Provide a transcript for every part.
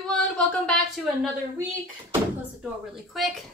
Everyone, welcome back to another week. Close the door really quick.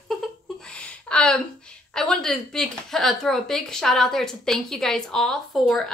I wanted to throw a big shout out there to thank you guys all for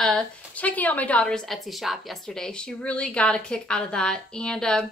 checking out my daughter's Etsy shop yesterday. She really got a kick out of that, and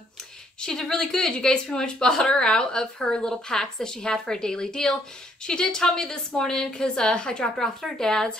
she did really good. You guys pretty much bought her out of her little packs that she had for a daily deal. She did tell me this morning, because I dropped her off at her dad's,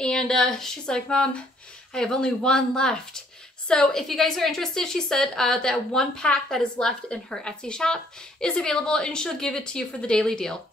and she's like, "Mom, I have only one left." So if you guys are interested, she said that one pack that is left in her Etsy shop is available, and she'll give it to you for the daily deal.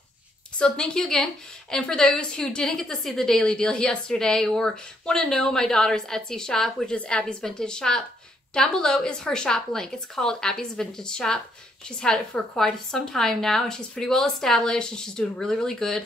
So thank you again. And for those who didn't get to see the daily deal yesterday or want to know my daughter's Etsy shop, which is Abby's Vintage Shop, down below is her shop link. It's called Abby's Vintage Shop. She's had it for quite some time now, and she's pretty well established, and she's doing really, really good.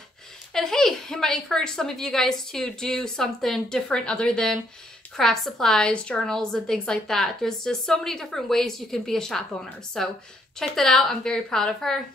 And hey, it might encourage some of you guys to do something different other than craft supplies, journals, and things like that. There's just so many different ways you can be a shop owner. So check that out. I'm very proud of her,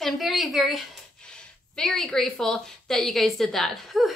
and very, very, very grateful that you guys did that. Whew.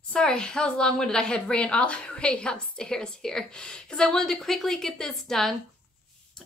Sorry, that was long-winded. I had ran all the way upstairs here because I wanted to quickly get this done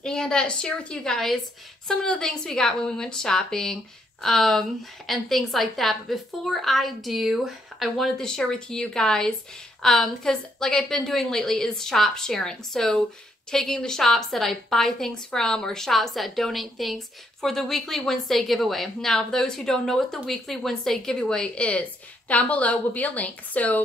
and share with you guys some of the things we got when we went shopping and things like that. But before I do, I wanted to share with you guys, because like I've been doing lately, is shop sharing. So taking the shops that I buy things from or shops that donate things for the weekly Wednesday giveaway. Now, for those who don't know what the weekly Wednesday giveaway is, down below will be a link. So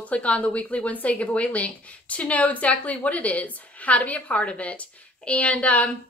click on the weekly Wednesday giveaway link to know exactly what it is, how to be a part of it, and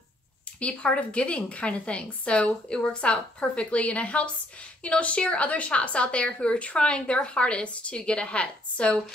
be part of giving kind of thing. So it works out perfectly, and it helps, you know, share other shops out there who are trying their hardest to get ahead. So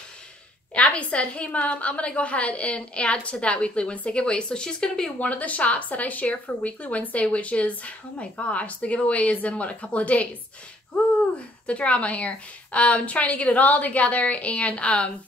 Abby said, "Hey Mom, I'm gonna go ahead and add to that weekly Wednesday giveaway." So she's gonna be one of the shops that I share for weekly Wednesday, which is, oh my gosh, the giveaway is in what, a couple of days. Whoo, the drama here. Trying to get it all together, and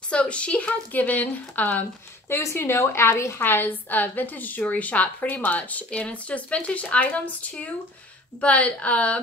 so she had given, those who know, Abby has a vintage jewelry shop pretty much, and it's just vintage items too, but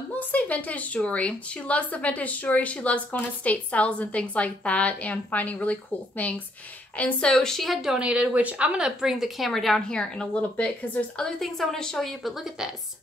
mostly vintage jewelry. She loves the vintage jewelry. She loves going to estate sales and things like that and finding really cool things. And so she had donated, which I'm going to bring the camera down here in a little bit because there's other things I want to show you, but look at this.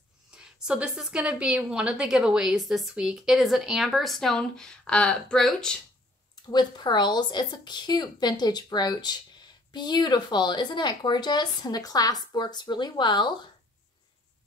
So this is going to be one of the giveaways this week. It is an amber stone brooch with pearls. It's a cute vintage brooch. Beautiful. Isn't it gorgeous? And the clasp works really well.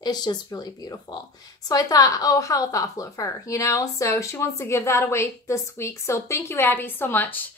It's just really beautiful. So I thought, oh, how thoughtful of her, you know? So she wants to give that away this week. So thank you, Abby, so much.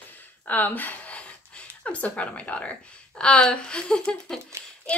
I'm so proud of my daughter. And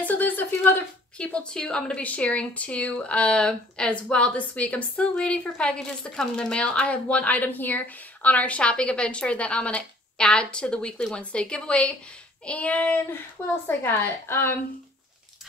so there's a few other people too I'm going to be sharing too as well this week. I'm still waiting for packages to come in the mail. I have one item here on our shopping adventure that I'm going to add to the weekly Wednesday giveaway. And what else I got?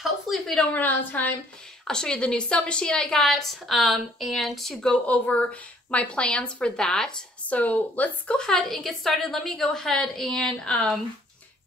Hopefully, if we don't run out of time, I'll show you the new sewing machine I got, and to go over my plans for that. So let's go ahead and get started. Let me go ahead and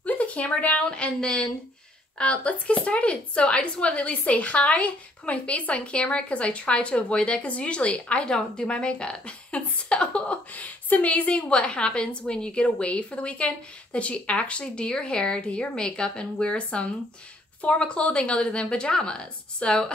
move the camera down, and then let's get started. So I just wanted to at least say hi, put my face on camera, because I try to avoid that, because usually I don't do my makeup. So it's amazing what happens when you get away for the weekend, that you actually do your hair, do your makeup, and wear some form of clothing other than pajamas. So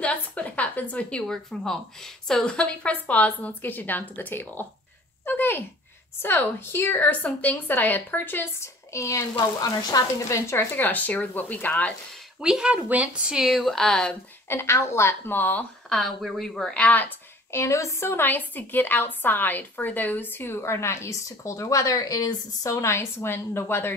that's what happens when you work from home. So let me press pause and let's get you down to the table. Okay, so here are some things that I had purchased, and while on our shopping adventure, I figured I'll share with what we got. We had went to an outlet mall where we were at, and it was so nice to get outside. For those who are not used to colder weather, it is so nice when the weather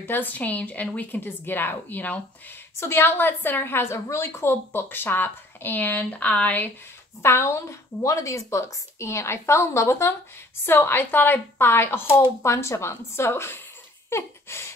does change and we can just get out, you know. So the outlet center has a really cool bookshop, and I found one of these books and I fell in love with them. So I thought I'd buy a whole bunch of them. So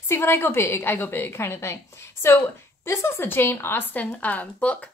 see, when I go big kind of thing. So this is a Jane Austen book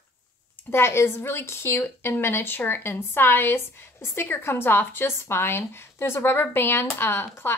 that is really cute and miniature in size. The sticker comes off just fine. There's a rubber band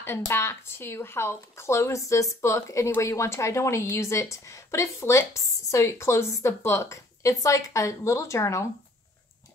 in back to help close this book any way you want to. I don't want to use it, but it flips, so it closes the book. It's like a little journal,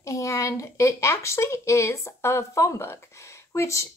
and it actually is a phone book, which,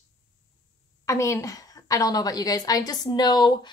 I mean, I don't know about you guys. I just know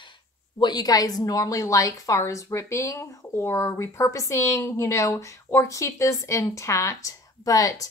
what you guys normally like far as ripping or repurposing, you know, or keep this intact. But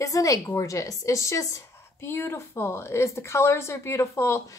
isn't it gorgeous? It's just beautiful. The colors are beautiful.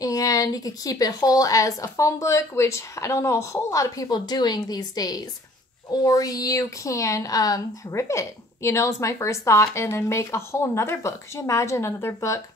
And you could keep it whole as a phone book, which I don't know a whole lot of people doing these days. Or you can rip it, you know, is my first thought, and then make a whole nother book. Could you imagine another book?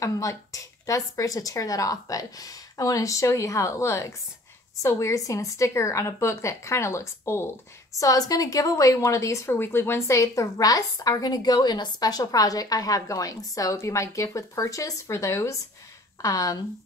I'm like desperate to tear that off, but I want to show you how it looks. So weird seeing a sticker on a book that kind of looks old. So I was going to give away one of these for Weekly Wednesday. The rest are going to go in a special project I have going. So it'd be my gift with purchase for those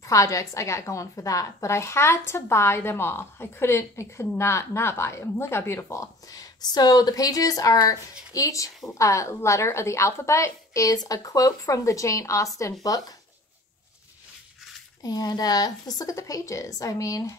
projects I got going for that. But I had to buy them all. I could not buy them. Look how beautiful. So the pages are, each letter of the alphabet is a quote from the Jane Austen book. And just look at the pages. I mean,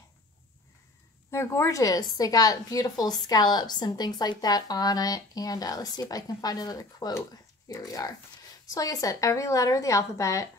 they're gorgeous. They got beautiful scallops and things like that on it. And let's see if I can find another quote. Here we are. So like I said, every letter of the alphabet.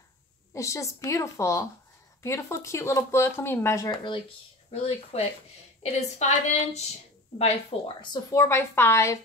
It's just beautiful. Beautiful, cute little book. Let me measure it really quick. It is 5" by 4. So 4 by 5,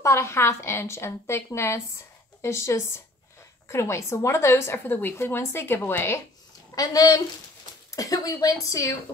about a ½ inch in thickness. It's just, couldn't wait. So one of those are for the Weekly Wednesday giveaway. And then we went to,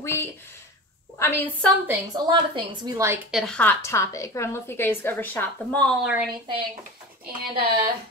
I mean, some things, a lot of things we like at Hot Topic. I don't know if you guys ever shop the mall or anything. And,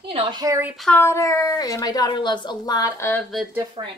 you know, Harry Potter, and my daughter loves a lot of the different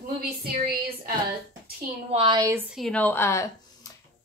movie series, teen-wise, you know,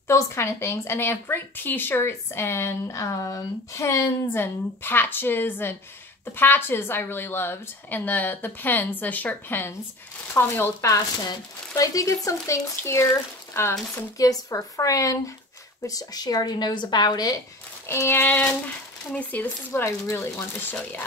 those kind of things. And they have great t-shirts and pins and patches, and the patches I really loved, and the pins, the shirt pins. Call me old-fashioned. But I did get some things here, some gifts for a friend, which she already knows about it. And let me see, this is what I really wanted to show you.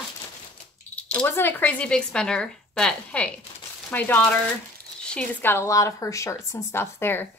It wasn't a crazy big spender, but hey, my daughter, she just got a lot of her shirts and stuff there.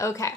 Okay,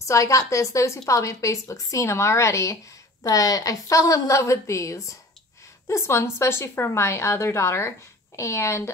so I got this. Those who follow me on Facebook seen them already, but I fell in love with these. This one, especially for my other daughter, and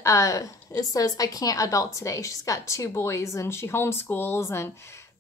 it says, "I can't adult today." She's got 2 boys and she homeschools, and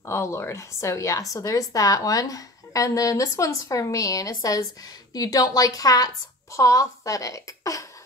oh Lord. So yeah, so there's that one. And then this one's for me, and it says, "You don't like cats? Pathetic."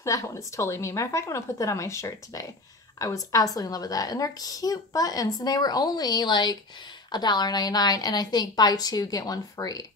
That one is totally me. Matter of fact, I'm gonna put that on my shirt today. I was absolutely in love with that. And they're cute buttons, and they were only like $1.99, and I think buy 2, get 1 free.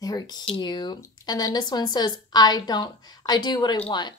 They're cute. And then this one says, I do what I want.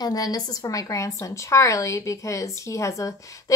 And then this is for my grandson, Charlie, because they have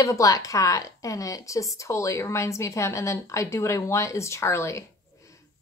a black cat, and it just totally reminds me of him. And then I do what I want is Charlie.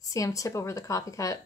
See him tip over the coffee cup.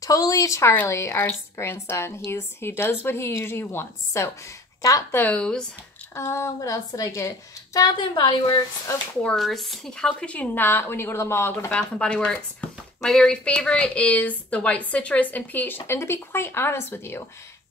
Totally Charlie, our grandson. He does what he usually wants. So got those. What else did I get? Bath and Body Works, of course. How could you not, when you go to the mall, go to Bath and Body Works? My very favorite is the white citrus and peach. And to be quite honest with you,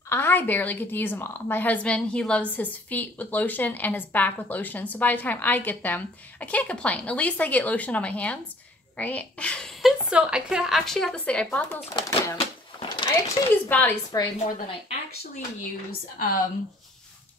I barely get to use them all. My husband, he loves his feet with lotion and his back with lotion. So by the time I get them, I can't complain. At least I get lotion on my hands, right? So I could actually have to say I bought those for him. I actually use body spray more than I actually use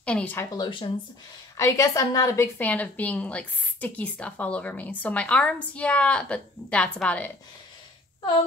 any type of lotions. I guess I'm not a big fan of being like sticky stuff all over me. So my arms, yeah, but that's about it.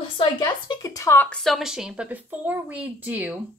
So I guess we could talk sewing machine, but before we do,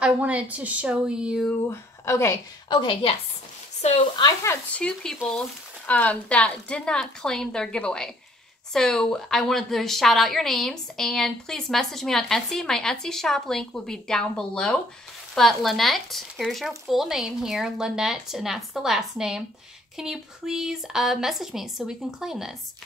I wanted to show you, okay, yes. So I had 2 people that did not claim their giveaway. So I wanted to shout out your names, and please message me on Etsy. My Etsy shop link will be down below. But Lynette, here's your full name here, Lynette, and that's the last name. Can you please message me so we can claim this?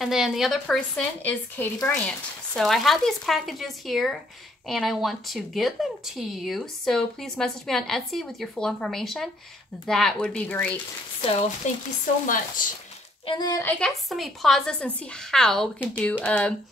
And then the other person is Katie Bryant. So I have these packages here, and I want to give them to you. So please message me on Etsy with your full information. That would be great. So thank you so much. And then I guess let me pause this and see how we can do the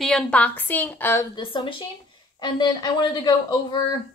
unboxing of the sewing machine. And then I wanted to go over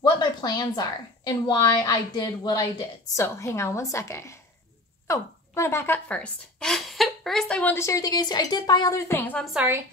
what my plans are and why I did what I did. So hang on one second. Oh, I'm gonna back up first. First, I wanted to share with you guys, I did buy other things. I'm sorry.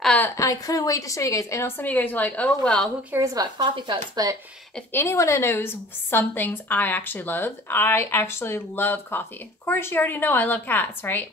I couldn't wait to show you guys. I know some of you guys are like, oh, well, who cares about coffee cups? But if anyone knows some things I actually love coffee. Of course, you already know I love cats, right?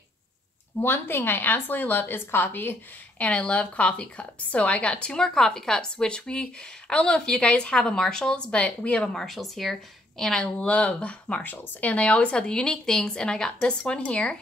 One thing I absolutely love is coffee, and I love coffee cups. So I got 2 more coffee cups, which I don't know if you guys have a Marshall's, but we have a Marshall's here, and I love Marshall's. And they always have the unique things, and I got this one here,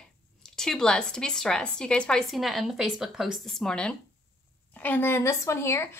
Too Blessed to Be Stressed. You guys probably seen that in the Facebook post this morning. And then this one here,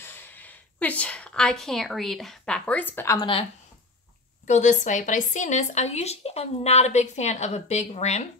which I can't read backwards, but I'm gonna go this way. But I've seen this. I usually am not a big fan of a big rim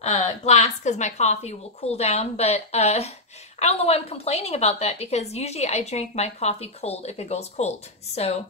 glass because my coffee will cool down, but I don't know why I'm complaining about that, because usually I drink my coffee cold if it goes cold. So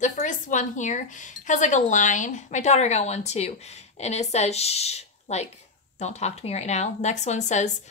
the first one here has like a line. My daughter got one too, and it says, shh, like, don't talk to me right now. Next one says,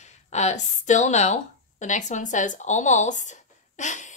still no. The next one says, almost.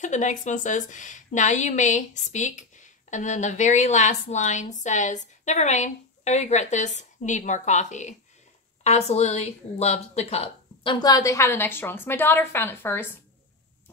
The next one says, now you may speak. And then the very last line says, never mind, I regret this, need more coffee. Absolutely loved the cup. I'm glad they had an extra one, because my daughter found it first.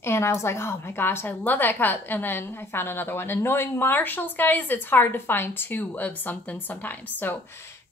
And I was like, oh my gosh, I love that cup. And then I found another one. And knowing Marshall's, guys, it's hard to find 2 of something sometimes. So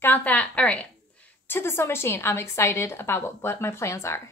got that. All right, to the sewing machine. I'm excited about what my plans are.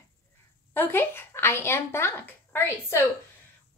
Okay, I am back. All right, so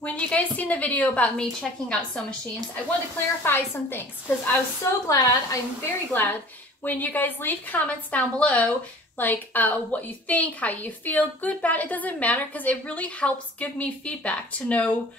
when you guys seen the video about me checking out sewing machines, I wanted to clarify some things, because I was so glad, I'm very glad, when you guys leave comments down below, like what you think, how you feel, good, bad, it doesn't matter, because it really helps give me feedback to know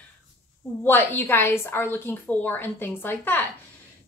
what you guys are looking for and things like that.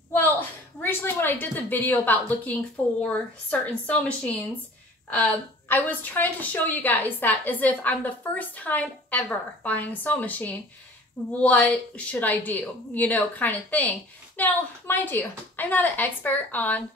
Well, originally when I did the video about looking for certain sewing machines, I was trying to show you guys that as if I'm the first time ever buying a sewing machine, what should I do, you know, kind of thing. Now, mind you, I'm not an expert on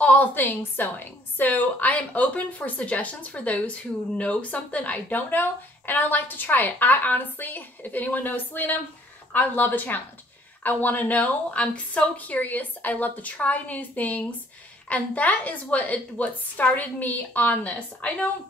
all things sewing, so I am open for suggestions for those who know something I don't know, and I like to try it. I honestly, if anyone knows Selena, I love a challenge. I want to know. I'm so curious. I love to try new things. And that is what started me on this. I know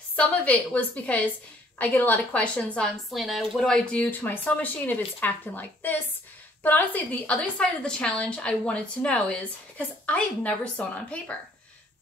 some of it was because I get a lot of questions on, Selena, what do I do to my sewing machine if it's acting like this? But honestly, the other side of the challenge I wanted to know is, because I've never sewn on paper,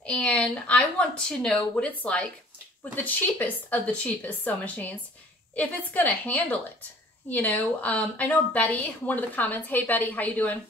and I want to know what it's like with the cheapest of the cheapest sewing machines, if it's gonna handle it. You know, I know Betty, one of the comments, hey Betty, how you doing?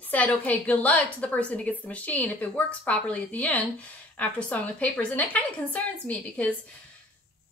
Said, okay, good luck to the person who gets the machine if it works properly at the end after sewing with papers. And that kind of concerns me because,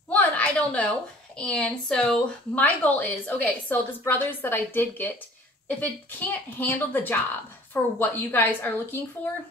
one, I don't know. And so my goal is, okay, so this Brothers that I did get, if it can't handle the job for what you guys are looking for,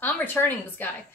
I'm returning this guy.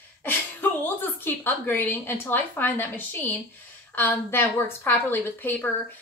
We'll just keep upgrading until I find that machine that works properly with paper,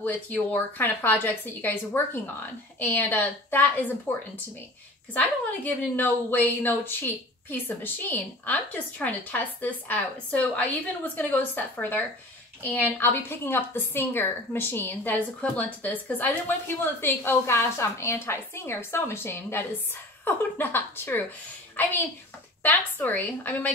with your kind of projects that you guys are working on. And that is important to me, because I don't want to give it no cheap piece of machine. I'm just trying to test this out. So I even was going to go a step further, and I'll be picking up the Singer machine that is equivalent to this, because I didn't want people to think, oh gosh, I'm anti-Singer sewing machine. That is so not true. I mean, backstory, I mean, my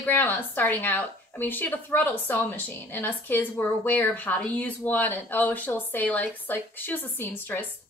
grandma starting out, I mean, she had a throttle sewing machine, and us kids were aware of how to use one, and oh, she'll say like she was a seamstress.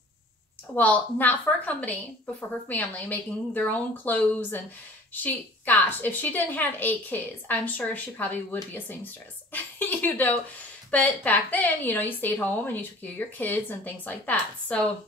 Well, not for a company, but for her family, making their own clothes. And she, gosh, if she didn't have 8 kids, I'm sure she probably would be a seamstress, you know. But back then, you know, you stayed home and you took care of your kids and things like that. So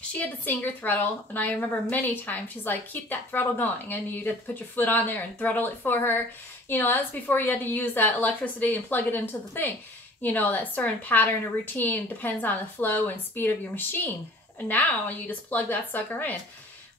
she had the Singer throttle, and I remember many times she's like, keep that throttle going, and you'd have to put your foot on there and throttle it for her. You know, that was before you had to use that electricity and plug it into the thing. You know, that certain pattern or routine depends on the flow and speed of your machine. And now you just plug that sucker in.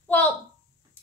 Well,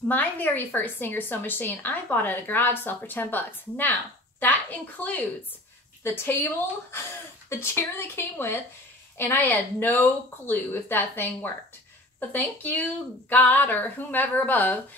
my very first Singer sewing machine I bought at a garage sale for 10 bucks. Now, that includes the table, the chair that came with, and I had no clue if that thing worked. But thank you, God, or whomever above,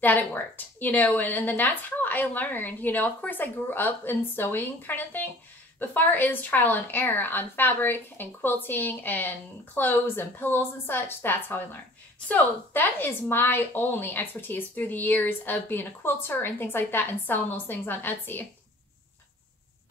that it worked, you know, and then that's how I learned, you know. Of course, I grew up in sewing kind of thing, but far as trial and error on fabric and quilting and clothes and pillows and such, that's how I learned. So that is my only expertise through the years of being a quilter and things like that and selling those things on Etsy.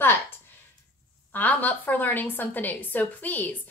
but I'm up for learning something new. So please,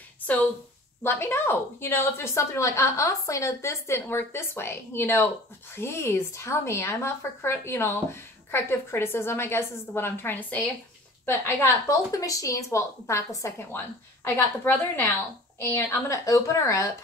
let me know, you know, if there's something you're like, Selena, this didn't work this way, you know, please tell me. I'm up for, corrective criticism, I guess is what I'm trying to say. But I got both the machines, well, not the second one. I got the Brother now, and I'm going to open her up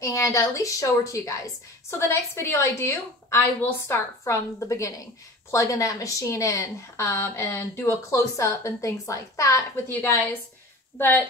and at least show her to you guys. So the next video I do, I will start from the beginning, plugging that machine in and do a close-up and things like that with you guys. But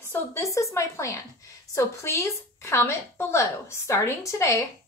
so this is my plan. So please comment below, starting today,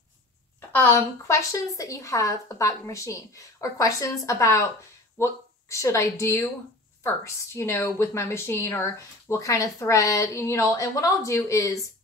questions that you have about your machine, or questions about what should I do first, you know, with my machine, or what kind of thread, you know. And what I'll do is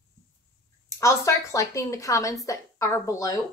I'll start collecting the comments that are below,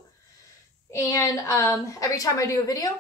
and every time I do a video,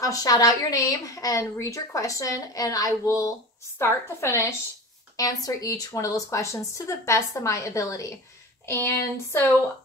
I'll shout out your name and read your question, and I will start to finish answer each one of those questions to the best of my ability. And so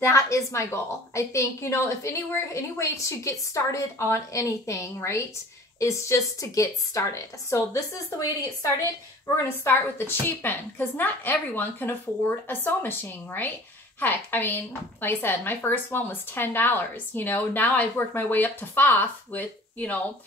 that is my goal. I think, you know, if any way to get started on anything, right, is just to get started. So this is the way to get started. We're going to start with the cheap end, because not everyone can afford a sewing machine, right? Heck, I mean, like I said, my first one was $10, you know. Now I've worked my way up to $5 with, you know,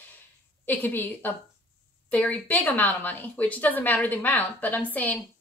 it could be a very big amount of money, which doesn't matter the amount, but I'm saying,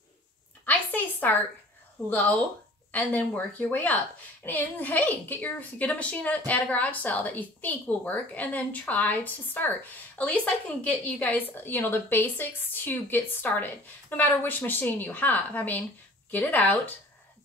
I say start low and then work your way up. And hey, get a machine at a garage sale that you think will work, and then try to start. At least I can get you guys, you know, the basics to get started, no matter which machine you have. I mean, get it out,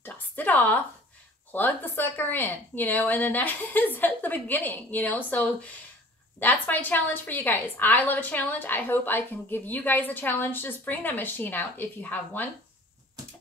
dust it off, plug the sucker in, you know, and then that is at the beginning, you know. So that's my challenge for you guys. I love a challenge. I hope I can give you guys a challenge. Just bring that machine out if you have one.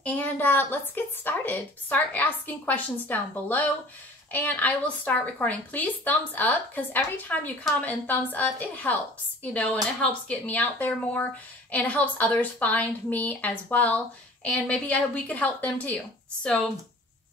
And let's get started. Start asking questions down below, and I will start recording. Please thumbs up, because every time you comment and thumbs up, it helps, you know, and it helps get me out there more, and it helps others find me as well. And maybe we could help them too. So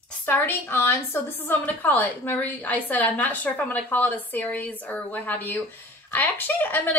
starting on, so this is what I'm going to call it. Remember I said I'm not sure if I'm going to call it a series or what have you. I'm going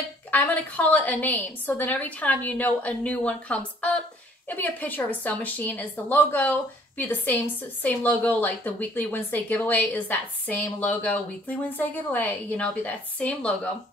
to call it a name. So then every time, you know, a new one comes up, it'll be a picture of a sewing machine as the logo. Be the same logo, like the Weekly Wednesday giveaway is that same logo. Weekly Wednesday giveaway, you know, be that same logo.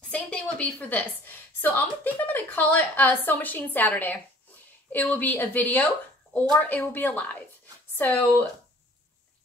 Same thing will be for this. So I think I'm going to call it Sewing Machine Saturday. It will be a video, or it will be a live. So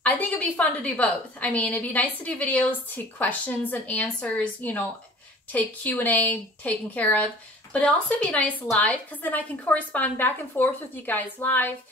I think it'd be fun to do both. I mean, it'd be nice to do videos, to questions and answers, you know, take Q&A taken care of. But it'd also be nice live, because then I can correspond back and forth with you guys live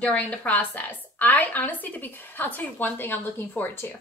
during the process. I honestly, I'll tell you one thing I'm looking forward to.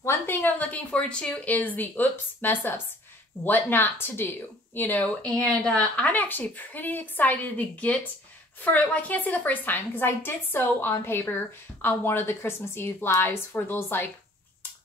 One thing I'm looking forward to is the oops, mess ups, what not to do, you know. And I'm actually pretty excited to get, well, I can't say the first time, because I did sew on paper on one of the Christmas Eve lives for those like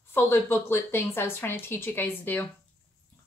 folded booklet things I was trying to teach you guys to do.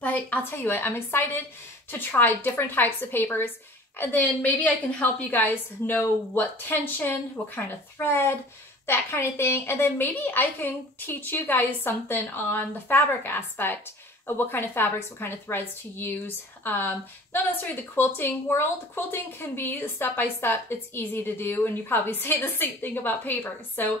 But I'll tell you what, I'm excited to try different types of papers, and then maybe I can help you guys know what tension, what kind of thread, that kind of thing. And then maybe I can teach you guys something on the fabric aspect of what kind of fabrics, what kind of threads to use. Not necessarily the quilting world. The quilting can be step-by-step. It's easy to do, and you probably say the same thing about paper. So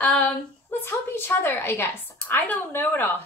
let's help each other, I guess. I don't know it all.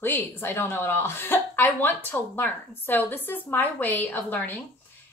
Please, I don't know it all. I want to learn. So this is my way of learning,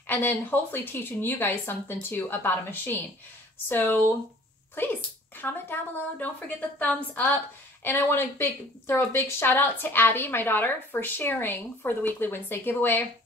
and then hopefully teaching you guys something too about a machine. So please comment down below. Don't forget the thumbs up. And I want to throw a big shout out to Abbey, my daughter, for sharing for the Weekly Wednesday giveaway,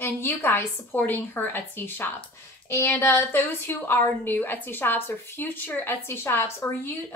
and you guys supporting her Etsy shop. And those who are new Etsy shops or future Etsy shops, or you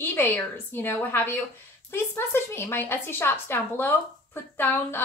eBayers, you know, what have you, please message me. My Etsy shop's down below. Put down,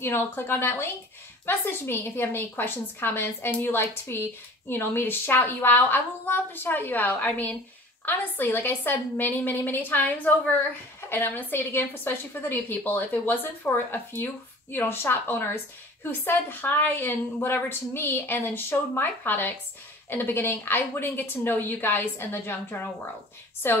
you know, click on that link. Message me if you have any questions, comments, and you like to be, you know, me to shout you out. I would love to shout you out. I mean, honestly, like I said many, many, many times over, and I'm going to say it again, especially for the new people, if it wasn't for a few, you know, shop owners who said hi and whatever to me and then showed my products in the beginning, I wouldn't get to know you guys in the junk journal world. So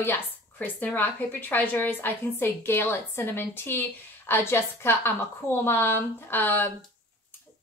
yes, Kristen RockPaperTreasures. I can say Gail at CinnimonT. Jessica, ImACool Mom.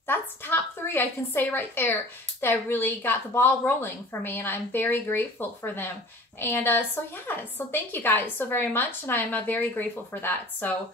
That's top 3 I can say right there that really got the ball rolling for me, and I'm very grateful for them. And so yeah, so thank you guys so very much, and I'm very grateful for that. So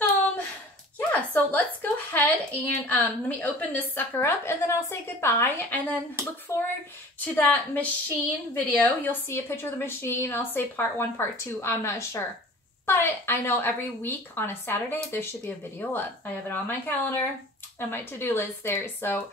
yeah, so let's go ahead and let me open this sucker up, and then I'll say goodbye, and then look forward to that machine video. You'll see a picture of the machine. I'll say part 1, part 2, I'm not sure. But I know every week on a Saturday, there should be a video up. I have it on my calendar and my to-do list there. So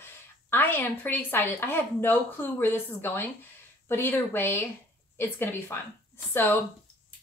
I am pretty excited. I have no clue where this is going, but either way, it's going to be fun. So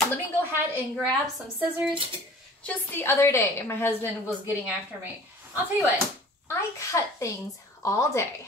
let me go ahead and grab some scissors. Just the other day, my husband was getting after me. I'll tell you what, I cut things all day,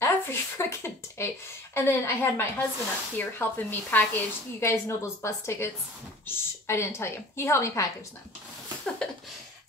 every freaking day. And then I had my husband up here helping me package. You guys know those bus tickets? Shh, I didn't tell you. He helped me package them.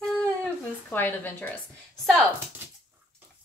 It was quite adventurous. So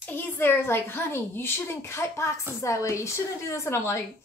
he's there, he's like, honey, you shouldn't cut boxes that way. You shouldn't do this. And I'm like,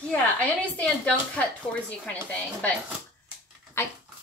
yeah, I understand don't cut towards you kind of thing, but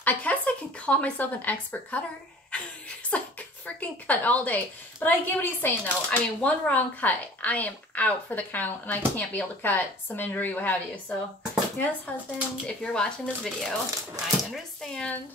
I guess I can call myself an expert cutter. Because I freaking cut all day. But I get what he's saying though. I mean, one wrong cut, I am out for the count, and I can't be able to cut, some injury, what have you. So yes, husband, if you're watching this video, I understand.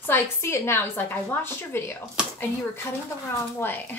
So I see it now. He's like, I watched your video and you were cutting the wrong way.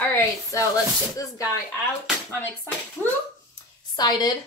All right, so let's get this guy out. I'm excited. Woo! Excited.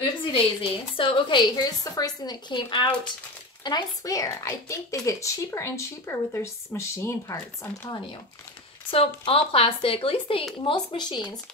Oopsie daisy. So, okay, here's the first thing that came out. And I swear, I think they get cheaper and cheaper with their machine parts. I'm telling you. So, all plastic. At least most machines,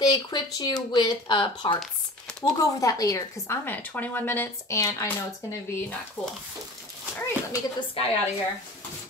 they equipped you with parts. We'll go over that later because I'm at 21 minutes and I know it's going to be not cool. All right, let me get this guy out of here.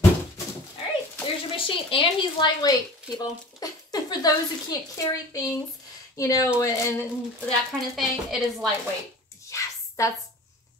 All right, there's your machine. And he's lightweight, people. For those who can't carry things, you know, and that kind of thing, it is lightweight. Yes, that's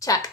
check.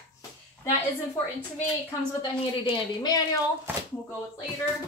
That is important to me. It comes with a handy dandy manual. We'll go with later.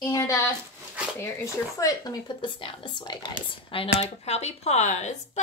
And there is your foot. Let me put this down this way, guys. I know I could probably pause, but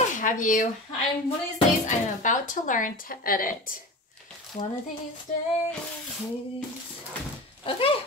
I have you. One of these days, I'm about to learn to edit. One of these days. Okay,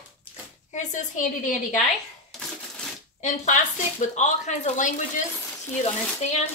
here's this handy dandy guy. In plastic with all kinds of languages to you to understand.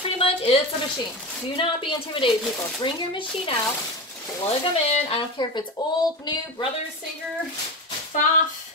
Pretty much, it's a machine. Do not be intimidated, people. Bring your machine out, plug them in. I don't care if it's old, new, brother, singer, Pfaff,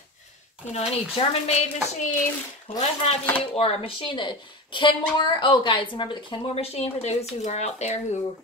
you know, any German-made machine, what have you, or a machine that Kenmore. Oh, guys, remember the Kenmore machine for those who are out there who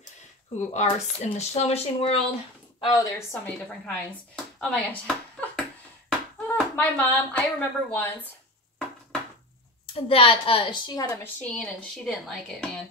are in the sewing machine world? Oh, there's so many different kinds. Oh my gosh. My mom, I remember once that she had a machine and she didn't like it, man.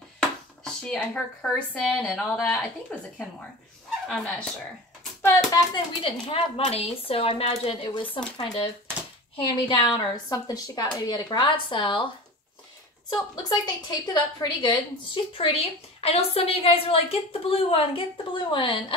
I heard cursing and all that. I think it was a Kenmore. I'm not sure. But back then we didn't have money, so I imagine it was some kind of hand-me-down or something she got maybe at a garage sale. So looks like they taped it up pretty good. She's pretty. I know some of you guys were like, get the blue one, get the blue one.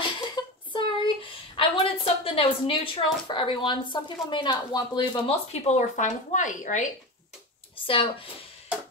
Sorry. I wanted something that was neutral for everyone. Some people may not want blue, but most people were fine with white, right? So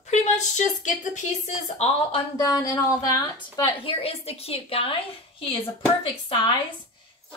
pretty much just get the pieces all undone and all that. But here is the cute guy. He is a perfect size.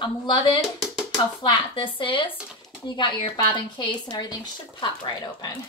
I'm loving how flat this is. You got your bobbin case and everything should pop right open.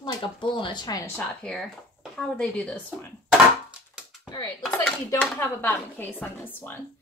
I'm like a bull in a china shop here. How would they do this one? All right, looks like you don't have a bobbin case on this one.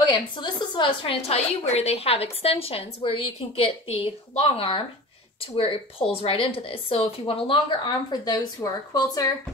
Okay, so this is what I was trying to tell you, where they have extensions where you can get the long arm to where it pulls right into this. So if you want a longer arm for those who are a quilter,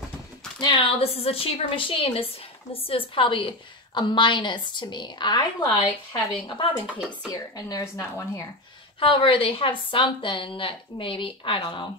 now this is a cheaper machine. This is probably a minus to me. I like having a bobbin case here, and there's not one here. However, they have something that maybe, I don't know.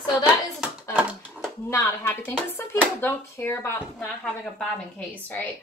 So that is not a happy thing, because some people don't care about not having a bobbin case, right?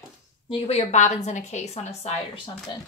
You can put your bobbins in a case on the side or something.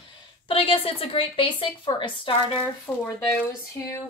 But I guess it's a great basic for a starter for those who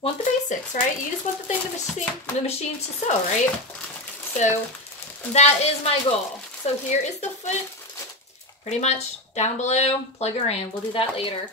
want the basics, right? You just want the thing, the machine to sew, right? So that is my goal. So here is the foot, pretty much down below. Plug her in. We'll do that later.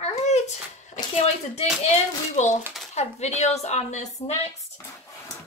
All right. I can't wait to dig in. We will have videos on this next.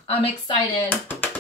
I'm excited.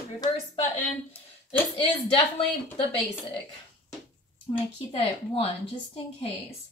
Reverse button. This is definitely the basic. I'm going to keep that at 1 just in case.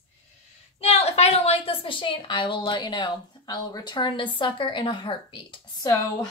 Now, if I don't like this machine, I will let you know. I will return this sucker in a heartbeat. So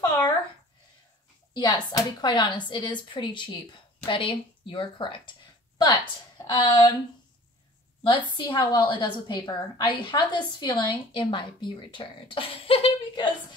far, yes, I'll be quite honest, it is pretty cheap. Betty, you're correct. But let's see how well it does with paper. I have this feeling it might be returned because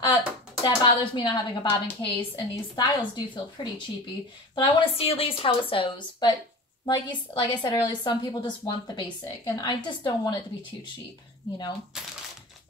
that bothers me not having a bobbin case, and these styles do feel pretty cheapy. But I want to see at least how it sews. But like I said earlier, some people just want the basic, and I just don't want it to be too cheap, you know?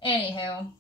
Anywho,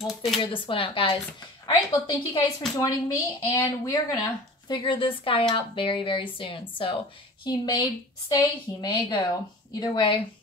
we'll figure this one out, guys. All right, well, thank you guys for joining me, and we are going to figure this guy out very, very soon. So he may stay, he may go. Either way,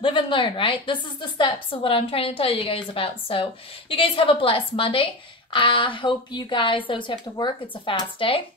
live and learn, right? This is the steps of what I'm trying to tell you guys about. So you guys have a blessed Monday. I hope you guys, those who have to work, it's a fast day.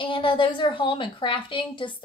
And those who are home and crafting, just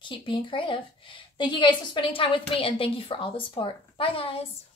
keep being creative. Thank you guys for spending time with me, and thank you for all the support. Bye, guys.